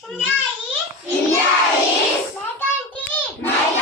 India is my country. All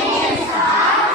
Indians are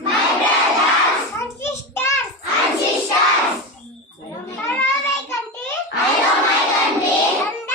my brothers and sisters. I love my country and I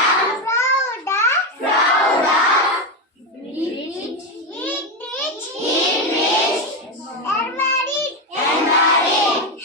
am proud of eat rich and married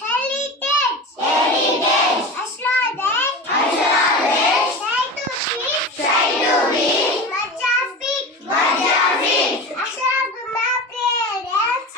heritage. Astrology try to be much of it. I shall do my parents,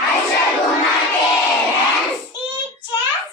teachers,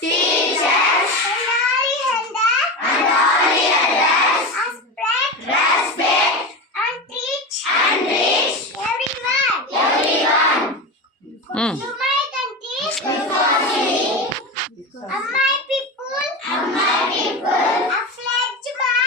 and all the others respect and teach everyone. And my people have pledged my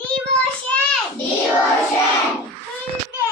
devotion. Hindi,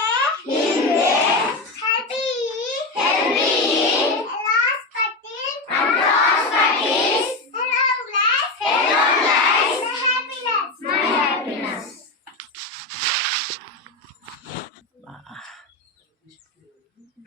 help me in and prosperity and long life, my happiness.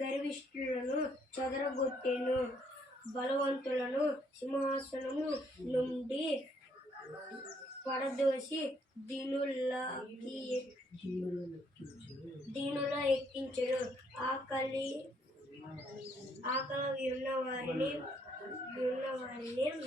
గర్విష్ఠులను చెదరగొట్టెను, బలవంతులను సింహాసనము నుండి పడదోసి దీనుల ఎక్కించెను. ఆకలి ఉన్నవారిని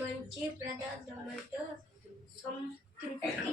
మంచి పదార్థములతో సంతృప్తి